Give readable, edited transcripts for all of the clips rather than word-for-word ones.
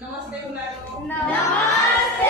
नमस्ते मुलांनो. नमस्ते.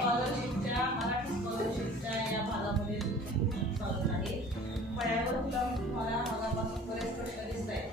स्कॉलरशिपच्या मराठी स्कॉलरशिपच्या या भागामध्ये स्वागत आहे. फळ्यावर तुम्हाला भागापासून बरेच प्रश्न दिसत आहेत.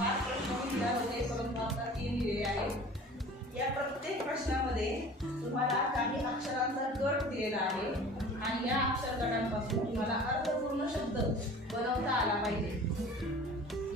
5 प्रश्न दिले होते परंतु आता 3 लिहिले आहेत. या प्रत्येक प्रश्नामध्ये तुम्हाला काही अक्षरांचा गट दिलेला आहे आणि या अक्षर गटांपासून तुम्हाला अर्थपूर्ण शब्द बनवता आला पाहिजे.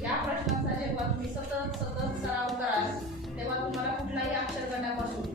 या प्रश्नांचा जेव्हा तुम्ही सतत सराव कराल तेव्हा तुम्हाला कुठल्याही अक्षर गटापासून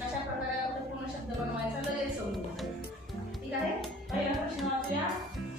कशा प्रकारे अर्थपूर्ण शब्द बनवायचा लगेच समजेल. ठीक आहे. पहिला प्रश्न वाचूया.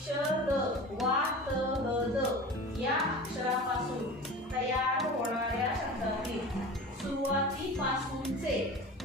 श द वा त ह द या अक्षरापासून तयार होणाऱ्या शब्दातील सुरुवातीपासूनचे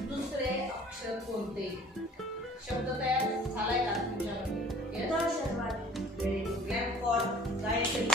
दुसरे अक्षर कोणते? शब्द तयार झालाय का तुमच्यामध्ये? येस. दहशतवादी. Very good. Clap for Gayatri.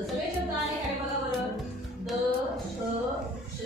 सगळे शब्द आहे काय बघा बरं. द श श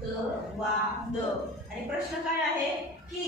त वा द. आणि प्रश्न काय आहे की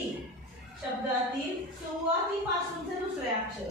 शब्दातील सुरुवातीपासूनचे दुसरे अक्षर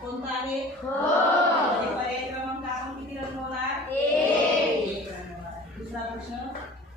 कोणतं आहे? पर्याय क्रमांक आपण किती रंगवणार? 1 रंगवणार. दुसरा प्रश्न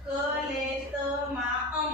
क ले त मा अम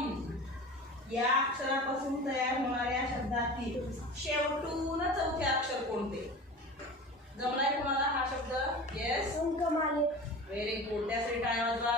या अक्षरापासून तयार होणाऱ्या शब्दातील शेवटून चौथे अक्षर कोणते? जमलाय तुम्हाला हा शब्द? येस. अंकमाले. Very good. त्यासाठी टाळ्या वाजवा.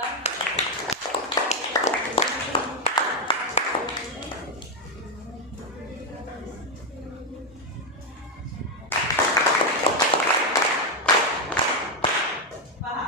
पहा,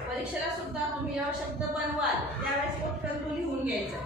परीक्षेला सुद्धा तुम्ही जेव्हा शब्द बनवाल त्यावेळेस फक्त तो लिहून घ्यायचा,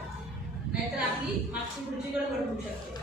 नाहीतर आपली मागची पुढची गडबड होऊ शकते.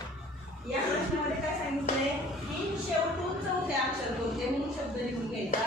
या प्रश्नामध्ये काय सांगितलंय की शेवटून चौथे अक्षर कोणते म्हणून शब्द लिहून घ्यायचा.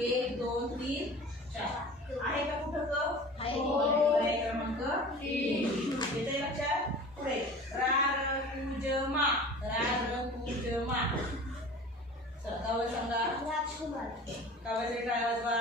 1 2 3 4 आहे का कुठं? पर्याय क्रमांक 3 येते लक्षात. पुढे रा र कु ज मा. काव्य सांगा. राजकुमार. काव्याचे टाळ्या वाजवा.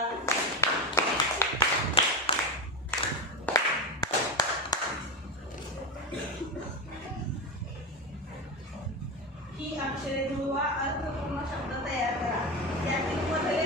ही अक्षरे जुळवा, अर्थपूर्ण शब्द तयार करा. त्यातील मधले